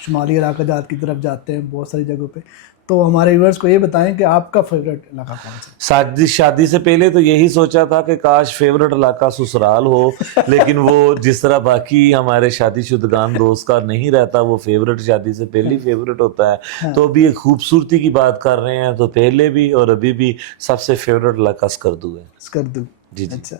شمالی علاقہ جات کی طرف جاتے ہیں بہت ساری جگہوں پہ, تو ہمارے ویورز کو یہ بتائیں کہ آپ کا فیوریٹ علاقہ کون سا؟ شادی سے پہلے تو یہی سوچا تھا کہ کاش فیوریٹ علاقہ سسرال ہو, لیکن وہ جس طرح باقی ہمارے شادی شدگان دوست کا نہیں رہتا, وہ فیوریٹ شادی سے پہلے فیوریٹ ہوتا ہے. تو ابھی ایک خوبصورتی کی بات کر رہے ہیں, تو پہلے بھی اور ابھی بھی سب سے فیوریٹ علاقہ اسکردو ہے. اسکردو, جی جی. اچھا.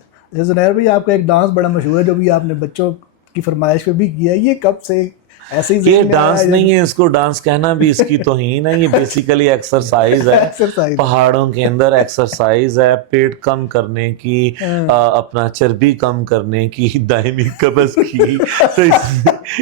زنیر بھائی آپ کا ایک ڈانس بڑا مشہور ہے جو بھی آپ نے بچوں کی فرمائش پہ بھی کیا, یہ کب سے ایسے ہی؟ یہ ڈانس نہیں ہے, اس کو ڈانس کہنا بھی اس کی توہین ہے. یہ بیسیکلی ایکسرسائز ہے, پہاڑوں کے اندر ایکسرسائز ہے, پیٹ کم کرنے کی, اپنا چربی کم کرنے کی, دائمی قبض کی. تو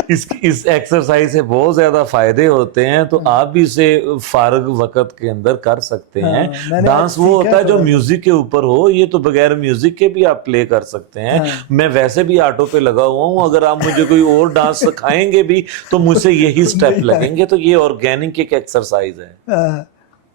اس ایکسرسائز سے بہت زیادہ فائدے ہوتے ہیں, تو آپ بھی اسے فارغ وقت کے اندر کر سکتے ہیں. ڈانس وہ ہوتا ہے جو میوزک کے اوپر ہو, یہ تو بغیر میوزک کے بھی آپ پلے کر سکتے ہیں. میں ویسے بھی آٹو پہ لگا ہوا ہوں, اگر آپ مجھے کوئی اور ڈانس سکھائیں گے بھی تو مجھ سے یہی سٹیپ لگیں گے. تو یہ آرگینک ایک ایکسرسائز ہے.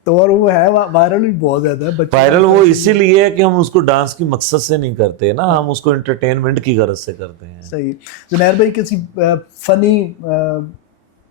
تو اور وہ ہے وائرل بھی بہت زیادہ ہے. وائرل وہ اسی لیے ہے کہ ہم اس کو ڈانس کی مقصد سے نہیں کرتے نا, ہم اس کو انٹرٹینمنٹ کی غرض سے کرتے ہیں. صحیح. زنیر بھائی کسی فنی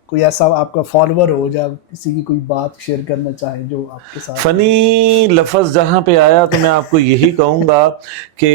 کوئی ایسا آپ کا فالوور ہو جب کسی کی کوئی بات شیئر کرنا چاہے جو آپ کے ساتھ؟ فنی لفظ جہاں پہ آیا تو میں آپ کو یہی کہوں گا کہ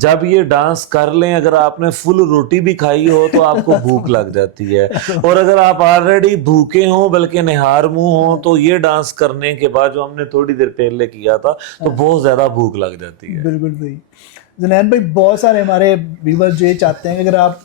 جب یہ ڈانس کر لیں, اگر آپ نے فل روٹی بھی کھائی ہو تو آپ کو بھوک لگ جاتی ہے, اور اگر آپ آلریڈی بھوکے ہوں بلکہ نہار منہ ہوں تو یہ ڈانس کرنے کے بعد جو ہم نے تھوڑی دیر پہلے کیا تھا تو بہت زیادہ بھوک لگ جاتی ہے. بالکل صحیح. زنیر بھائی بہت سارے ہمارے ویورز یہ چاہتے ہیں کہ اگر آپ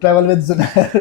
ٹریول ود زنیر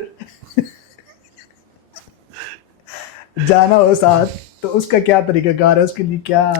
جانا ہو ساتھ تو اس کا کیا طریقہ کار ہے, اس کے لیے کیا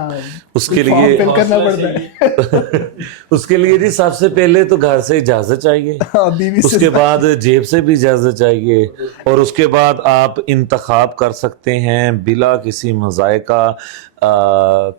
اس کے لیے فل کرنا پڑتا ہے؟ اس کے لیے جی سب سے پہلے تو گھر سے اجازت چاہیے, اس کے بعد جیب سے بھی اجازت چاہیے, اور اس کے بعد آپ انتخاب کر سکتے ہیں بلا کسی مذائقہ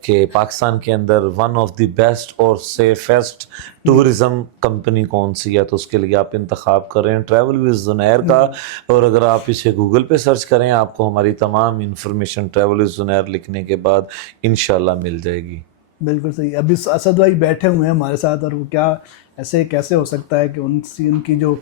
کہ پاکستان کے اندر ون آف دی بیسٹ اور سیفسٹ ٹورزم کمپنی کون سی ہے, تو اس کے لیے آپ انتخاب کریں ٹریول ود زنیر کا. اور اگر آپ اسے گوگل پہ سرچ کریں آپ کو ہماری تمام انفارمیشن ٹریول ود زنیر لکھنے کے بعد انشاءاللہ مل جائے گی. بالکل صحیح. ابھی اسد بھائی بیٹھے ہوئے ہیں ہمارے ساتھ, اور وہ کیا ایسے کیسے ہو سکتا ہے کہ ان کی جو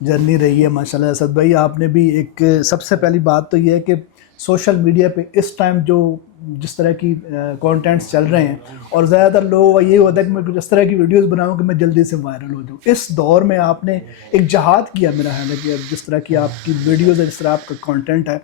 جرنی رہی ہے ماشاءاللہ. اسد بھائی آپ نے بھی ایک سب سے پہلی بات تو یہ ہے کہ سوشل میڈیا پہ اس ٹائم جو جس طرح کی کانٹینٹس چل رہے ہیں, اور زیادہ تر لوگوں کا یہ ہوتا ہے کہ میں کچھ اس طرح کی ویڈیوز بناؤں کہ میں جلدی سے وائرل ہو جاؤں. اس دور میں آپ نے ایک جہاد کیا میرا خیال ہے کہ جس طرح کی آپ کی ویڈیوز ہے, جس طرح آپ کا کانٹینٹ ہے,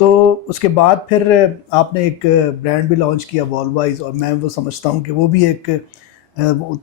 تو اس کے بعد پھر آپ نے ایک برانڈ بھی لانچ کیا والوائز, اور میں وہ سمجھتا ہوں کہ وہ بھی ایک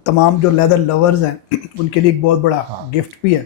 تمام جو لیدر لورز ہیں ان کے لیے ایک بہت بڑا گفٹ بھی ہے.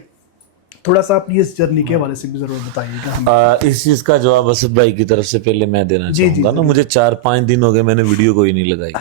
تھوڑا سا اپنی اس جرنی کے حوالے سے بھی ضرور بتائیے گا. اس چیز کا جواب اسد بھائی کی طرف سے پہلے میں دینا چاہوں گا نا. مجھے 4-5 دن ہو گئے میں نے ویڈیو کوئی نہیں لگائی,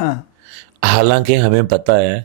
حالانکہ ہمیں پتہ ہے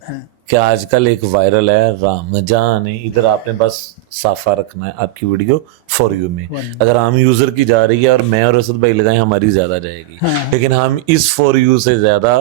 کہ آج کل ایک وائرل ہے رام جان, ادھر آپ نے بس صافہ رکھنا ہے آپ کی ویڈیو فور یو میں. اگر عام یوزر کی جا رہی ہے اور میں اور اسد بھائی لگائیں ہماری زیادہ جائے گی, لیکن ہم اس فور یو سے زیادہ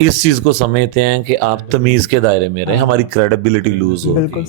اس چیز کو سمجھتے ہیں کہ آپ تمیز کے دائرے میں رہیں, ہماری کریڈیبلٹی لوز ہوگی.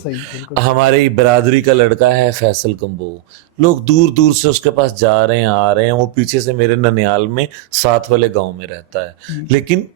ہماری برادری کا لڑکا ہے فیصل کمبو, لوگ دور دور سے اس کے پاس جا رہے ہیں آ رہے ہیں, وہ پیچھے سے میرے ننیال میں ساتھ والے گاؤں میں رہتا ہے, لیکن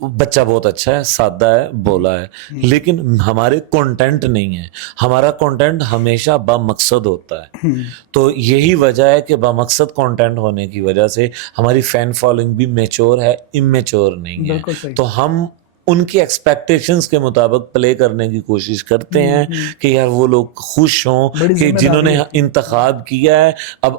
بچہ بہت اچھا ہے, سادہ ہے, بولا ہے, لیکن ہمارے کنٹینٹ نہیں ہے. ہمارا کنٹینٹ ہمیشہ بامقصد ہوتا ہے. تو یہی وجہ ہے کہ بامقصد کنٹینٹ ہونے کی وجہ سے ہماری فین فالوئنگ بھی میچور ہے, امیچور نہیں ہے. تو ہم ان کی ایکسپیکٹیشنز کے مطابق پلے کرنے کی کوشش کرتے ہیں کہ یار وہ لوگ خوش ہوں کہ جنہوں نے انتخاب کیا ہے. اب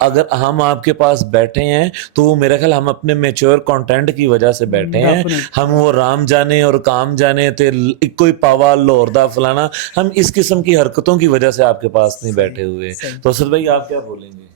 اگر ہم آپ کے پاس بیٹھے ہیں تو وہ میرا خیال ہم اپنے میچور کنٹینٹ کی وجہ سے بیٹھے ہیں. ہم وہ رام جانے اور کام جانے تے کوئی پاوا لوردہ فلانا, ہم اس قسم کی حرکتوں کی وجہ سے آپ کے پاس نہیں بیٹھے ہوئے. تو اسد بھائی آپ کیا بولیں گے؟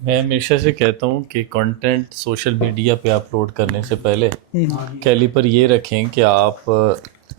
میں ہمیشہ سے کہتا ہوں کہ کنٹینٹ سوشل میڈیا پہ اپلوڈ کرنے سے پہلے کیلیپر یہ رکھیں کہ آپ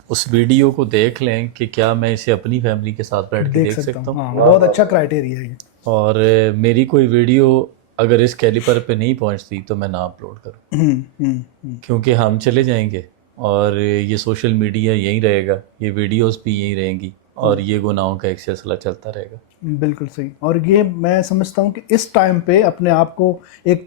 اس ویڈیو کو دیکھ لیں کہ کیا میں اسے اپنی فیملی کے ساتھ بیٹھ کے دیکھ سکتا ہوں. بہت اچھا کرائٹیریا ہے. اور میری کوئی ویڈیو اگر اس کیلیپر پہ نہیں پہنچتی تو میں نہ اپلوڈ کروں, کیونکہ ہم چلے جائیں گے اور یہ سوشل میڈیا یہیں رہے گا, یہ ویڈیوز بھی یہیں رہیں گی اور یہ گناہوں کا ایک سلسلہ چلتا رہے گا. بالکل صحیح. اور یہ میں سمجھتا ہوں کہ اس ٹائم پہ اپنے آپ کو ایک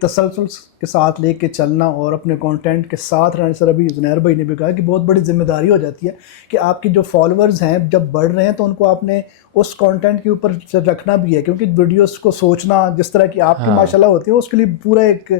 تسلسل کے ساتھ لے کے چلنا اور اپنے کانٹینٹ کے ساتھ رہنے. سر ابھی زنیر بھائی نے بھی کہا کہ بہت بڑی ذمہ داری ہو جاتی ہے کہ آپ کی جو فالوورز ہیں جب بڑھ رہے ہیں تو ان کو آپ نے اس کانٹینٹ کے اوپر رکھنا بھی ہے, کیونکہ ویڈیوز کو سوچنا جس طرح کی آپ کی ماشاءاللہ ہوتی ہے اس کے لیے پورا ایک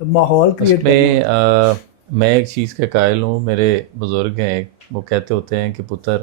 ماحول کریٹ کرنا. میں ایک چیز کا قائل ہوں, میرے بزرگ ہیں وہ کہتے ہوتے ہیں کہ پتر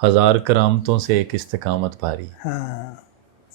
1000 کرامتوں سے ایک استقامت بھاری.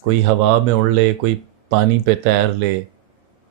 کوئی ہوا میں اڑ لے, کوئی پانی پہ تیر لے,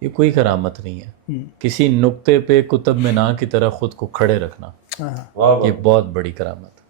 یہ کوئی کرامت نہیں ہے. کسی نقطے پہ قطب مینار کی طرح خود کو کھڑے رکھنا, یہ بہت بڑی کرامت,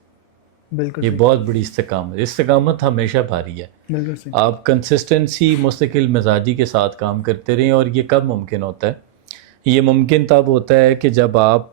بالکل یہ بہت بڑی استقامت. استقامت ہمیشہ بھاری ہے. بالکل آپ کنسسٹنسی مستقل مزاجی کے ساتھ کام کرتے رہیں. اور یہ کب ممکن ہوتا ہے؟ یہ ممکن تب ہوتا ہے کہ جب آپ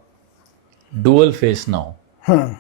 ڈوئل فیس نہ ہوں,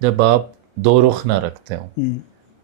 جب آپ دو رخ نہ رکھتے ہوں.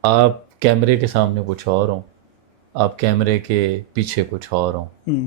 آپ کیمرے کے سامنے کچھ اور ہوں, آپ کیمرے کے پیچھے کچھ اور ہوں,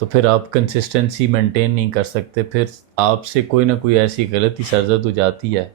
تو پھر آپ کنسسٹنسی مینٹین نہیں کر سکتے. پھر آپ سے کوئی نہ کوئی ایسی غلطی سرزد ہو جاتی ہے,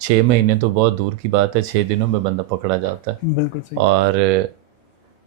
6 مہینے تو بہت دور کی بات ہے, 6 دنوں میں بندہ پکڑا جاتا ہے. بالکل صحیح. اور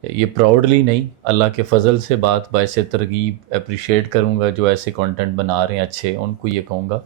یہ پراؤڈلی نہیں, اللہ کے فضل سے بات باعث ترغیب اپریشیٹ کروں گا جو ایسے کانٹینٹ بنا رہے ہیں اچھے, ان کو یہ کہوں گا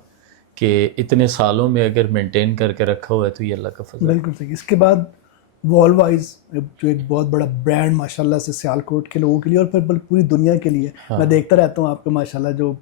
کہ اتنے سالوں میں اگر مینٹین کر کے رکھا ہوا ہے تو یہ اللہ کا فضل ہے. بالکل صحیح. اس کے بعد وال وائز جو ایک بہت بڑا برانڈ ماشاءاللہ سے سیالکوٹ کے لوگوں کے لیے اور پھر پوری دنیا کے لیے, میں دیکھتا رہتا ہوں آپ کے ماشاءاللہ جو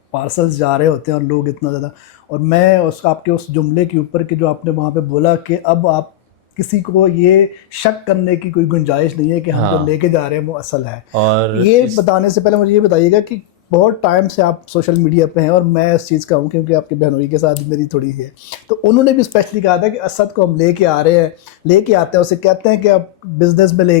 پارسلز جا رہے ہوتے ہیں اور لوگ اتنا زیادہ. اور میں آپ کے اس جملے کے اوپر کہ جو آپ نے وہاں پہ بولا کہ اب آپ کسی کو یہ شک کرنے کی کوئی گنجائش نہیں ہے کہ ہم جو لے کے جا رہے ہیں وہ اصل ہے. اور یہ بتانے سے پہلے مجھے یہ بتائیے گا کہ بہت ٹائم سے آپ سوشل میڈیا پہ ہیں اور میں اس چیز کا ہوں کیونکہ آپ کے بہنوئی کے ساتھ میری تھوڑی ہے, تو انہوں نے بھی اسپیشلی کہا تھا کہ اسد کو ہم لے کے آ رہے ہیں, لے کے آتے ہیں, اسے کہتے ہیں کہ آپ بزنس میں لے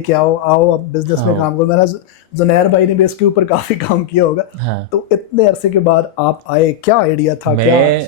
کے آؤ اب بزنس میں کام کرو. میرا زنیر بھائی نے بھی اس کے اوپر کافی کام کیا ہوگا, تو اتنے عرصے کے بعد آپ آئے, کیا آئیڈیا تھا؟ میں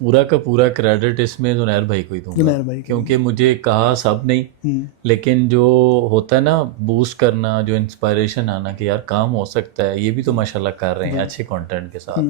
پورا کا پورا کریڈٹ اس میں زنیر بھائی کو ہی دوں گا, کیونکہ مجھے کہا سب نہیں, لیکن جو ہوتا ہے نا بوسٹ کرنا, جو انسپائریشن آنا کہ یار کام ہو سکتا ہے, یہ بھی تو ماشاءاللہ کر رہے ہیں اچھے کانٹینٹ کے ساتھ.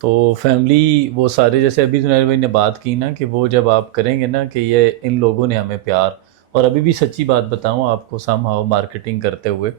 تو فیملی وہ سارے, جیسے ابھی زنیر بھائی نے بات کی نا کہ وہ جب آپ کریں گے نا کہ یہ ان لوگوں نے ہمیں پیار, اور ابھی بھی سچی بات بتاؤں آپ کو, سم ہاؤ مارکیٹنگ کرتے ہوئے,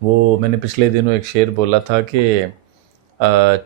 وہ میں نے پچھلے دنوں ایک شعر بولا تھا کہ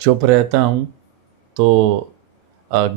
چپ رہتا ہوں تو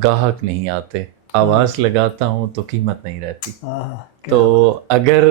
گاہک نہیں آتے, آواز لگاتا ہوں تو قیمت نہیں رہتی. تو اگر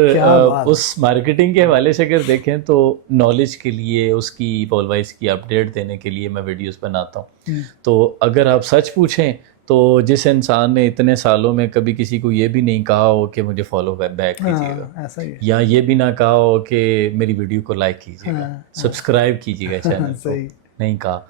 اس مارکیٹنگ کے حوالے سے اگر دیکھیں تو نالج کے لیے, اس کی پال وائز کی اپڈیٹ دینے کے لیے میں ویڈیوز بناتا ہوں. تو اگر آپ سچ پوچھیں تو جس انسان نے اتنے سالوں میں کبھی کسی کو یہ بھی نہیں کہا ہو کہ مجھے فالو بیک کیجیے گا, یا یہ بھی نہ کہا ہو کہ میری ویڈیو کو لائک کیجیے گا, سبسکرائب کیجیے گا چینل کو, نہیں کہا,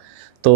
تو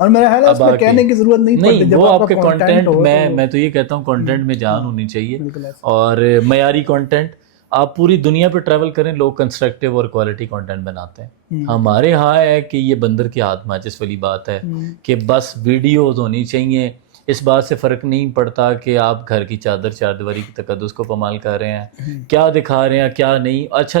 اور میرا خیال ہے اس میں کہنے کی ضرورت نہیں پڑتی. وہ آپ کے کانٹینٹ میں تو یہ کہتا ہوں کانٹینٹ میں جان ہونی چاہیے, اور معیاری کانٹینٹ. آپ پوری دنیا پہ ٹریول کریں, لوگ کنسٹرکٹیو اور کوالٹی کانٹینٹ بناتے ہیں. ہمارے ہاں ہے کہ یہ بندر کے ہاتھ ماچس والی بات ہے کہ بس ویڈیوز ہونی چاہیے. اس بات سے فرق نہیں پڑتا کہ آپ گھر کی چادر چار دیواری کی تقدس کو پامال کر رہے ہیں, کیا دکھا رہے ہیں کیا نہیں. اچھا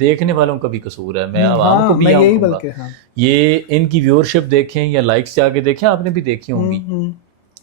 دیکھنے والوں کا بھی قصور ہے, میں عوام کو بھی یہی کہوں گا, یہ ان کی ویورشپ دیکھیں یا لائکس جا کے دیکھیں, آپ نے بھی دیکھی ہوں گی.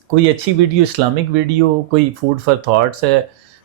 کوئی اچھی ویڈیو, اسلامک ویڈیو, کوئی فوڈ فار تھاٹس ہے,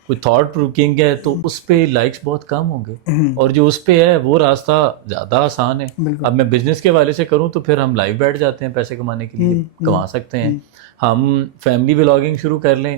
کوئی تھاٹ پروکنگ ہے, تو اس پہ لائکس بہت کم ہوں گے, اور جو اس پہ ہے وہ راستہ زیادہ آسان ہے. اب میں بزنس کے حوالے سے کروں تو پھر ہم لائیو بیٹھ جاتے ہیں پیسے کمانے کے لیے, کما سکتے ہیں. ہم فیملی ولاگنگ شروع کر لیں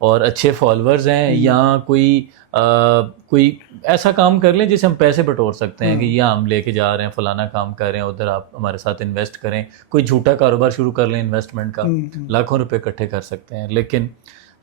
اور اچھے فالورز ہیں یا کوئی ایسا کام کر لیں جسے ہم پیسے بٹور سکتے ہیں کہ یہ ہم لے کے جا رہے ہیں فلانا کام کر رہے ہیں, ادھر آپ ہمارے ساتھ انویسٹ کریں, کوئی جھوٹا کاروبار شروع کر لیں انویسٹمنٹ کا, لاکھوں روپے اکٹھے کر سکتے ہیں. لیکن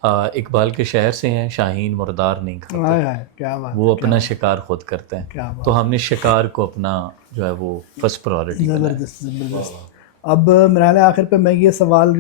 اقبال کے شہر سے ہیں, شاہین مردار نہیں کھاتے, وہ اپنا شکار خود کرتے ہیں. تو ہم نے شکار کو اپنا جو ہے وہ فرسٹ پرائورٹی. زبردست. اب میرا خیال ہے آخر پہ میں یہ سوال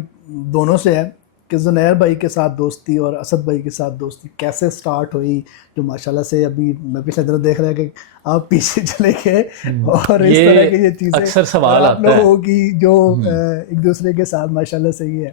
دونوں سے ہے کہ زنیر بھائی کے ساتھ دوستی اور اسد بھائی کے ساتھ دوستی کیسے سٹارٹ ہوئی, جو ماشاءاللہ سے ابھی میں پچھلے دنوں دیکھ رہا کہ آپ پیچھے چلے گئے اور اس طرح کی یہ چیزیں اکثر سوال آتا ہے لوگوں کی جو ایک دوسرے کے ساتھ ماشاءاللہ سے یہ ہے,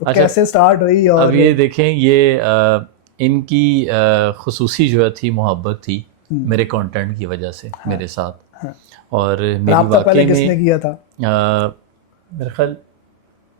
تو کیسے سٹارٹ ہوئی؟ اور اب یہ دیکھیں, یہ ان کی خصوصی جو تھی محبت تھی میرے کانٹینٹ کی وجہ سے میرے ساتھ, اور میری واقعی کس نے کیا تھا میرے خیال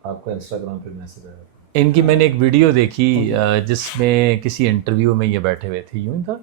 آپ کو انسٹاگرام پہ میسج آیا تھا, ان کی میں نے ایک ویڈیو دیکھی جس میں کسی انٹرویو میں یہ بیٹھے ہوئے تھے, یوں تھا,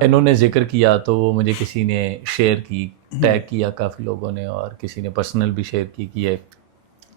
انہوں نے ذکر کیا تو وہ مجھے کسی نے شیئر کی, ٹیگ کیا کافی لوگوں نے, اور کسی نے پرسنل بھی شیئر کی کہ یہ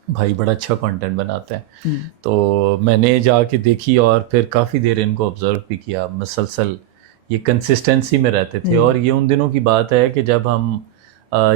بھائی بڑا اچھا کنٹینٹ بناتے ہیں. تو میں نے جا کے دیکھی اور پھر کافی دیر ان کو آبزرو بھی کیا, مسلسل یہ کنسسٹنسی میں رہتے تھے. اور یہ ان دنوں کی بات ہے کہ جب ہم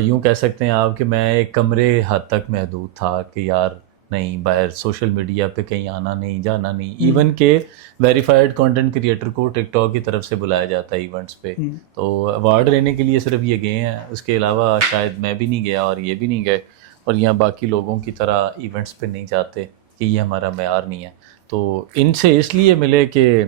یوں کہہ سکتے ہیں آپ کہ میں ایک کمرے حد تک محدود تھا کہ یار نہیں, باہر سوشل میڈیا پہ کہیں آنا نہیں, جانا نہیں. ایون کہ ویریفائڈ کانٹینٹ کریٹر کو ٹک ٹاک کی طرف سے بلایا جاتا ہے ایونٹس پہ, تو ایوارڈ لینے کے لیے صرف یہ گئے ہیں, اس کے علاوہ شاید میں بھی نہیں گیا اور یہ بھی نہیں گئے, اور یہاں باقی لوگوں کی طرح ایونٹس پہ نہیں جاتے کہ یہ ہمارا معیار نہیں ہے. تو ان سے اس لیے ملے کہ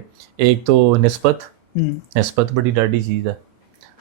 ایک تو نسبت بڑی ڈاڈی چیز ہے,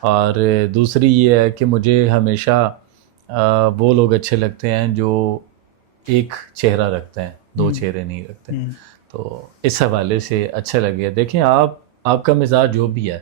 اور دوسری یہ ہے کہ مجھے ہمیشہ وہ لوگ اچھے لگتے ہیں جو ایک چہرہ رکھتے ہیں, دو چہرے نہیں رکھتے. تو اس حوالے سے اچھا لگے. دیکھیں آپ کا مزاج جو بھی ہے,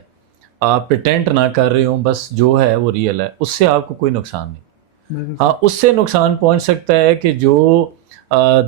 آپ پریٹینڈ نہ کر رہے ہوں, بس جو ہے وہ ریئل ہے, اس سے آپ کو کوئی نقصان نہیں. ہاں, اس سے نقصان پہنچ سکتا ہے کہ جو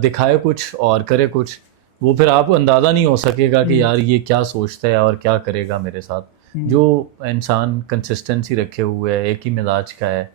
دکھائے کچھ اور کرے کچھ, وہ پھر آپ کو اندازہ نہیں ہو سکے گا کہ یار یہ کیا سوچتا ہے اور کیا کرے گا میرے ساتھ. جو انسان کنسسٹنسی رکھے ہوئے ہے, ایک ہی مزاج کا ہے,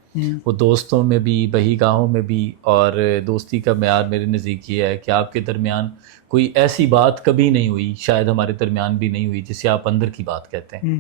وہ دوستوں میں بھی بہی گاہوں میں بھی, اور دوستی کا معیار میرے نزدیک یہ ہے کہ آپ کے درمیان کوئی ایسی بات کبھی نہیں ہوئی, شاید ہمارے درمیان بھی نہیں ہوئی, جسے آپ اندر کی بات کہتے ہیں,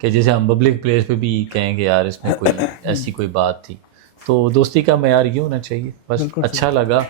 کہ جیسے ہم پبلک پلیس پہ بھی کہیں گے یار اس میں کوئی ایسی کوئی بات تھی. تو دوستی کا معیار یہ ہونا چاہیے. بس اچھا لگا.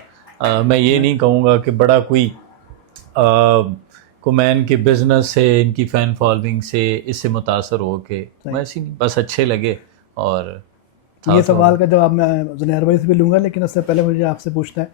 میں یہ نہیں کہوں گا کہ بڑا کوئی میں ان کے بزنس سے, ان کی فین فالوئنگ سے, اس سے متاثر ہو کے, ویسے نہیں, بس اچھے لگے. اور یہ سوال کا جواب میں زنیر بھائی سے بھی لوں گا, لیکن اس سے پہلے مجھے آپ سے پوچھنا ہے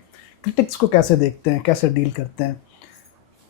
کرٹکس کو کیسے دیکھتے ہیں, کیسے ڈیل کرتے ہیں,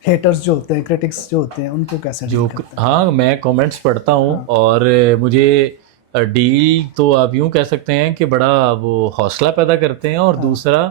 ہیٹرز جو ہوتے ہیں, کرٹکس جو ہوتے ہیں, ان کو کیسے ڈیل کرتے ہیں؟ ہاں, میں کامنٹس پڑھتا ہوں, اور مجھے ڈیل تو آپ یوں کہہ سکتے ہیں کہ بڑا وہ حوصلہ پیدا کرتے ہیں. اور دوسرا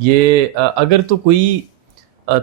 یہ اگر تو کوئی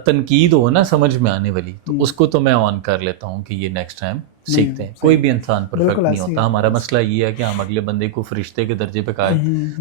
تنقید ہو نا سمجھ میں آنے والی, تو اس کو تو میں آن کر لیتا ہوں کہ یہ نیکسٹ ٹائم سیکھتے ہیں. کوئی بھی انسان پرفیکٹ نہیں ہوتا. ہمارا مسئلہ یہ ہے کہ ہم اگلے بندے کو فرشتے کے درجے پہ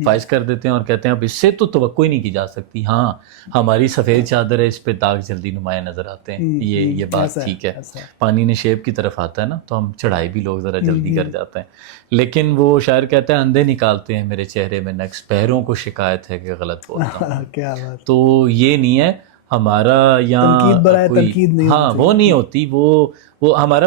فائز کر دیتے ہیں اور کہتے ہیں اب اس سے تو توقع ہی نہیں کی جا سکتی. ہاں, ہماری سفید چادر ہے, اس پہ داغ جلدی نمایاں نظر آتے ہیں, یہ بات ٹھیک ہے. پانی نشیب کی طرف آتا ہے نا, تو ہم چڑھائی بھی لوگ ذرا جلدی کر جاتے ہیں. لیکن وہ شاعر کہتا ہے اندھے نکالتے ہیں میرے چہرے میں نقش, پیروں کو شکایت ہے کہ غلط بولتا ہوں. تو یہ نہیں ہے ہمارا یہاں کوئی, ہاں وہ نہیں ہوتی. وہ ہمارا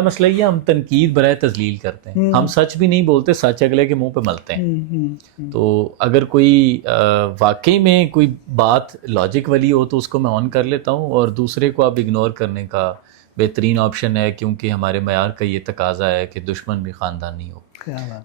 مسئلہ یہ, ہم تنقید برائے تذلیل کرتے ہیں. ہم سچ بھی نہیں بولتے, سچ اگلے کے منہ پہ ملتے ہیں. تو اگر کوئی واقعی میں کوئی بات لاجک والی ہو تو اس کو میں آن کر لیتا ہوں, اور دوسرے کو اب اگنور کرنے کا بہترین آپشن ہے, کیونکہ ہمارے معیار کا یہ تقاضا ہے کہ دشمن بھی خاندانی ہو.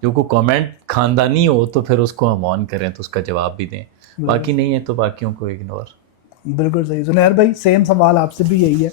جو کوئی کامنٹ خاندانی ہو تو پھر اس کو ہم آن کریں تو اس کا جواب بھی دیں, باقی نہیں ہے تو باقیوں کو اگنور. بالکل صحیح. زنیر بھائی سیم سوال آپ سے بھی یہی ہے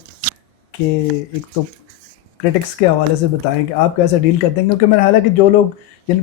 کہ ایک تو کرٹکس کے حوالے سے بتائیں کہ آپ کیسے ڈیل کرتے ہیں, کیونکہ میرا خیال ہے کہ جو لوگ جن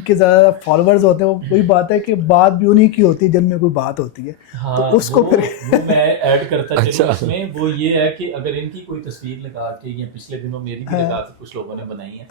کے زیادہ فالوورز ہوتے ہیں, وہ وہی بات ہے کہ بات بھی انہیں کی ہوتی ہے جن میں کوئی بات ہوتی ہے. تو اس کو پھر میں ایڈ کرتا چلوں اس میں, وہ یہ ہے کہ اگر ان کی کوئی تصویر لگا کے, یا پچھلے دنوں میری بھی لگا کے کچھ لوگوں نے بنائی ہے,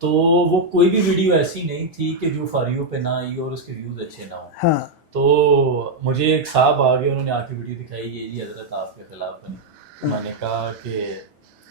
تو وہ کوئی بھی ویڈیو ایسی نہیں تھی کہ جو فاریو پہ نہ آئی اور اس کے ویوز اچھے نہ ہوں. تو مجھے ایک صاحب آ گئے, انہوں نے آ کے ویڈیو دکھائی, یہ جی حضرت آپ کے خلاف بنی. میں نے کہا کہ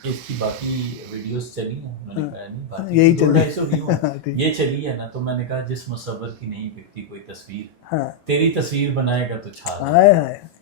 اس کی باقی ویڈیوز چلی ہیں, انہوں نے کہا نہیں باقی یہی 200 ویو یہ چلی ہے نا. تو میں نے کہا جس مصور کی نہیں بکتی کوئی تصویر, تیری تصویر بنائے گا تو چھا.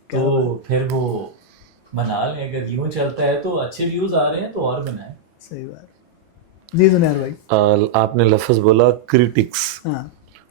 تو پھر وہ بنا لیں, اگر یوں چلتا ہے تو اچھے ویوز آ رہے ہیں تو اور بنائیں. صحیح بات. جی زنیر بھائی, آپ نے لفظ بولا کرٹکس, ہاں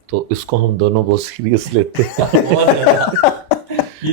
تو اس کو ہم دونوں بہت سیریس لیتے ہیں. بہت زیادہ.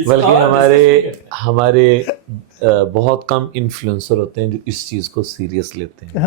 بلکہ ہمارے بہت کم انفلوئنسر ہوتے ہیں جو اس چیز کو سیریس لیتے ہیں,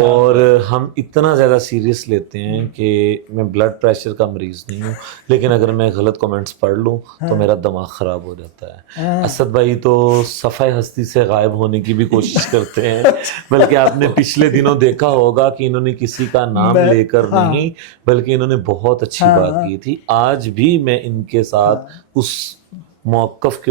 اور ہم اتنا زیادہ سیریس لیتے ہیں کہ میں بلڈ پریشر کا مریض نہیں ہوں, لیکن اگر میں غلط کمنٹس پڑھ لوں تو میرا دماغ خراب ہو جاتا ہے. اسد بھائی تو صفحہ ہستی سے غائب ہونے کی بھی کوشش کرتے ہیں, بلکہ آپ نے پچھلے دنوں دیکھا ہوگا کہ انہوں نے کسی کا نام لے کر نہیں بلکہ انہوں نے بہت اچھی بات کی تھی. آج بھی میں ان کے ساتھ اس موقف کے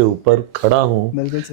اوپر کھڑا ہوں,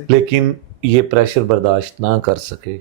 لیکن یہ پریشر برداشت نہ کر سکے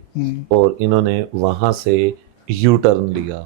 اور انہوں نے وہاں سے یو ٹرن لیا.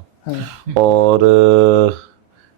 اور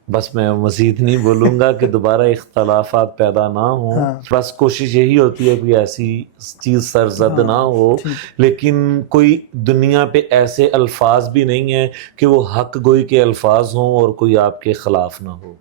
بس میں مزید نہیں بولوں گا کہ دوبارہ اختلافات پیدا نہ ہوں, بس کوشش یہی ہوتی ہے کہ ایسی چیز سرزد نہ ہو, لیکن کوئی دنیا پہ ایسے الفاظ بھی نہیں ہیں کہ وہ حق گوئی کے الفاظ ہوں اور کوئی آپ کے خلاف نہ ہو.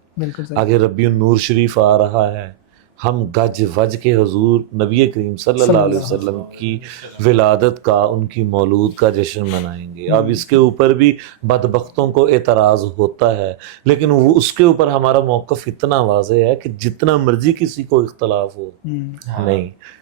آگے ربیع النور شریف آ رہا ہے, ہم گج وج کے حضور نبی کریم صلی اللہ علیہ وسلم کی ولادت کا, ان کی مولود کا جشن منائیں گے. اب اس کے اوپر بھی بدبختوں کو اعتراض ہوتا ہے, لیکن وہ اس کے اوپر ہمارا موقف اتنا واضح ہے کہ جتنا مرضی کسی کو اختلاف ہو,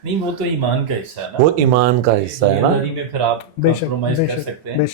نہیں وہ تو ایمان کا حصہ ہے نا, وہ ایمان کا حصہ ہے نا. پھر آپ کمپرومائز کر سکتے ہیں.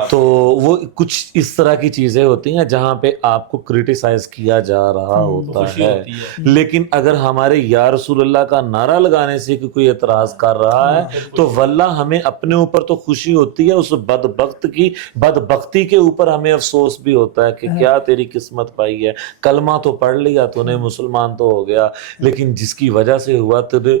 تو وہ کچھ اس طرح کی چیزیں ہوتی ہیں جہاں پہ آپ کو کرٹیسائز کیا جا رہا ہوتا ہے, لیکن اگر ہمارے یا رسول اللہ کا نعرہ لگانے سے کہ کوئی اعتراض کر رہا ہے تو واللہ ہمیں اپنے اوپر تو خوشی ہوتی ہے, اس بدبخت کی بدبختی کے اوپر ہمیں افسوس بھی ہوتا ہے کہ کیا تیری قسمت پائی ہے, کلمہ تو پڑھ لیا تو نے, مسلمان تو ہو گیا, لیکن جس کی وجہ سے ہوا تجھے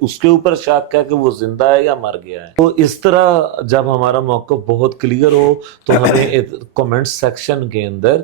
اس کے اوپر شک کیا کہ وہ زندہ ہے یا مر گیا ہے. تو اس طرح جب ہمارا موقف بہت کلیئر ہو تو ہمیں کمنٹ سیکشن کے اندر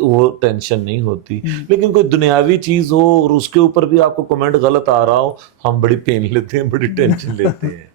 وہ ٹینشن نہیں ہوتی, لیکن کوئی دنیاوی چیز ہو اور اس کے اوپر بھی آپ کو کمنٹ غلط آ رہا ہو, ہم بڑی پین لیتے ہیں, بڑی ٹینشن لیتے ہیں.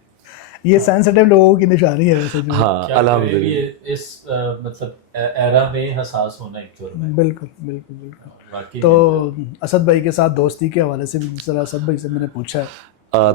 یہ سینسٹیو لوگوں کی نشانی ہے ویسے. ہاں الحمدللہ, اس مطلب ایرا میں حساس ہونا ایک جرم ہے. بالکل بالکل بالکل. تو اسد بھائی کے ساتھ دوستی کے حوالے سے بھی ذرا اسد بھائی سے میں نے پوچھا ہے.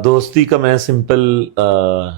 دوستی کا میں سمپل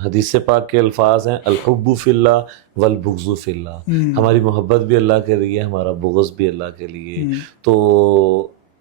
حدیث پاک کے الفاظ ہیں, الحب فی اللہ والبغض فی اللہ. ہماری محبت بھی اللہ کے لیے, ہمارا بغض بھی اللہ کے لیے. تو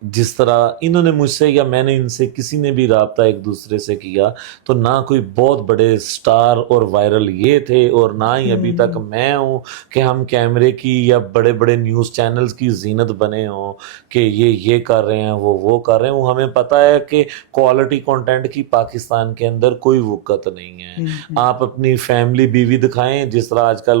جس طرح انہوں نے مجھ سے یا میں نے ان سے کسی نے بھی رابطہ ایک دوسرے سے کیا تو نہ کوئی بہت بڑے سٹار اور وائرل یہ تھے, اور نہ ہی ابھی تک میں ہوں کہ ہم کیمرے کی یا بڑے بڑے نیوز چینلز کی زینت بنے ہوں کہ یہ کر رہے ہیں وہ کر رہے ہیں. وہ ہمیں پتہ ہے کہ کوالٹی کنٹینٹ کی پاکستان کے اندر کوئی وقت نہیں ہے. آپ اپنی فیملی بیوی دکھائیں, جس طرح آج کل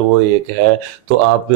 وہ ایک ہے, تو آپ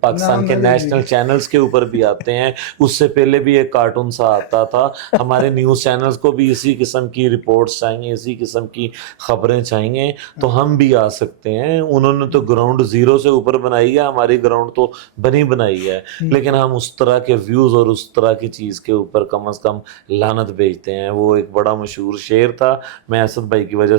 پاکستان کے نیشنل چینلز کے اوپر بھی آتے ہیں, اس سے پہلے بھی ایک کارٹون سا آتا تھا. ہمارے نیوز چینلز کو بھی اسی قسم کی رپورٹس چاہیے, اسی قسم کی خبریں چاہیے, تو ہم بھی آ سکتے ہیں. انہوں نے تو گراؤنڈ زیرو سے اوپر بنائی ہے, ہماری گراؤنڈ تو بنائی ہے, لیکن ہم اس طرح کے ویوز اور اس طرح کی چیز کے اوپر کم از کم لعنت بھیجتے ہیں. وہ ایک بڑا مشہور شعر تھا, میں اسد بھائی کی وجہ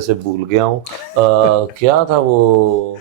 سے بھول گیا ہوں, کیا تھا وہ,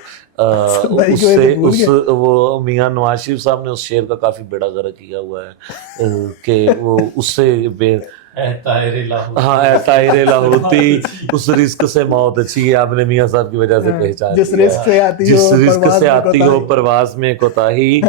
وہ میاں نواز شریف صاحب نے اس شعر کا کافی بیڑا غرق کیا ہوا ہے کہ وہ اس سے ہاں طاہر لاہوتی, اس رزق سے موت اچھی ہے. آپ نے میاں صاحب کی وجہ سے پہچان جس رزق سے آتی ہو پرواز میں کوتاہی,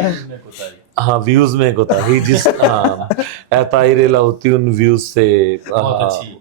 ہاں ویوز میں کوتاہی, جس ہاں طاہر لاہوتی ان ویوز سے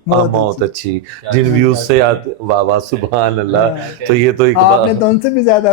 موت اچھی, جن ویوز سے آتے, واہ واہ سبحان اللہ. تو یہ تو آپ نے تو ان سے بھی زیادہ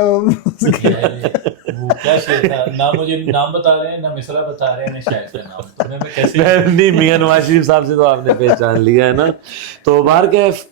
کیا شعر تھا, نہ مجھے نام بتا رہے ہیں, نہ مصرع بتا رہے ہیں, نہ شاعر کا نام, تو میں کیسے نہیں, میاں نواز شریف صاحب سے تو آپ نے پہچان لیا ہے نا. تو بہرکیف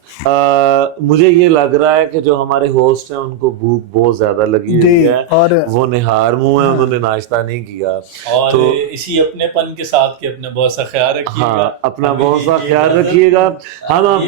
مجھے یہ لگ رہا ہے کہ جو ہمارے ہوسٹ ہیں ان کو بھوک بہت زیادہ لگی ہوئی ہے, اور وہ نہار منہ ہے, انہوں نے ناشتہ نہیں کیا. اور اسی اپنے پن کے ساتھ کہ اپنا بہت سا خیال رکھیے گا, اپنا بہت سا خیال رکھیے گا. ہم آپ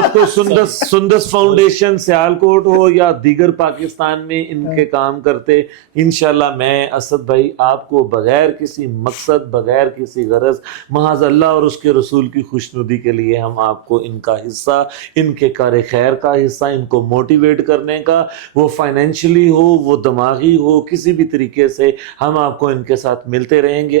کو سندس فاؤنڈیشن سیالکوٹ ہو یا دیگر پاکستان میں ان کے کام کرتے, انشاءاللہ میں اسد بھائی آپ کو بغیر کسی مقصد, بغیر کسی غرض, محض اللہ اور اس کے رسول کی خوشنودی کے لیے ہم ہم آپ کو ان کا حصہ، ان کے کار خیر کا حصہ، ان کو موٹیویٹ کرنے کا، وہ فائنینشلی ہو، وہ دماغی ہو، کسی بھی طریقے سے ہم آپ کو ان کے ساتھ ملتے رہیں گے.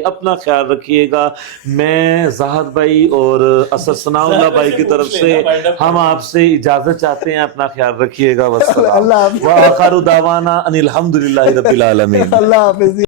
اپنا خیال رکھیے گا. میں زاہد بھائی اور اسد ثناء اللہ بھائی کی طرف سے ہم آپ سے اجازت چاہتے ہیں. اپنا خیال رکھیے گا. والسلام. اللہ حافظ. وآخر دعوانا ان الحمد للہ رب العالمین. اللہ حافظ.